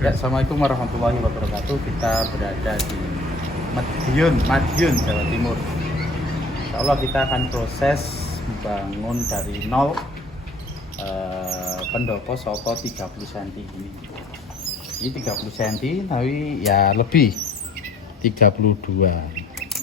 Ya, Assalamualaikum warahmatullahi wabarakatuh. Kita berada di Madiun, Jawa Timur. Insya Allah kita akan proses bangun dari nol pendopo soko 30 cm ini. Ini 30 cm, tapi ya lebih 32.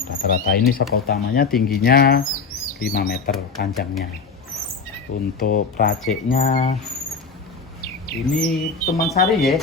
Rata-rata ini soko utamanya tingginya 5 meter panjangnya. Untuk prajeknya ini tumpang sari ya.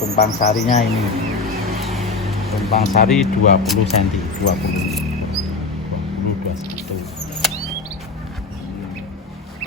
Tumpang sarinya ini tumpang sari 20 cm 21.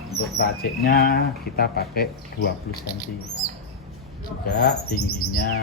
Untuk prajeknya kita pakai 20 cm juga tingginya.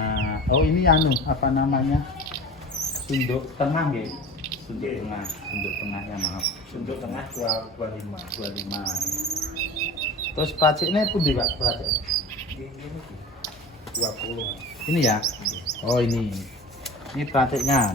Oh ini apa namanya, sunduk tengah ya, sunduk tengahnya, maaf, Sunduk tengah 25. Terus prajeknya pun juga prajek Ini 20. ini ya. Oh ini prajeknya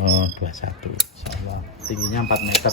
oh 21, insyaallah tingginya 4 meter.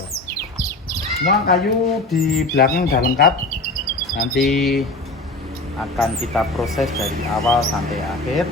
Semua kayu di belakang sudah lengkap, nanti akan kita proses dari awal sampai akhir.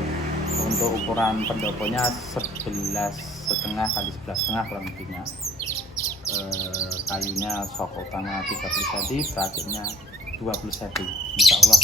Untuk ukuran pendoponya 11,5 kali 11,5 kurang lebihnya. Kayunya sok utama 30 cm, prajeknya 20 cm. Insya Allah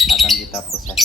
akan kita proses.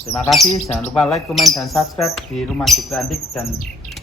Terima kasih, jangan lupa like, komen, dan subscribe di Rumah Jupri, dan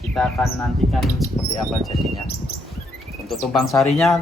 kita akan nantikan seperti apa jadinya. Untuk tumpang sarinya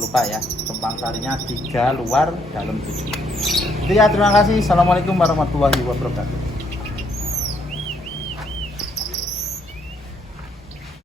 lupa ya, tumpang sarinya 3 luar, dalam 7. Itu ya, terima kasih. Assalamualaikum warahmatullahi wabarakatuh.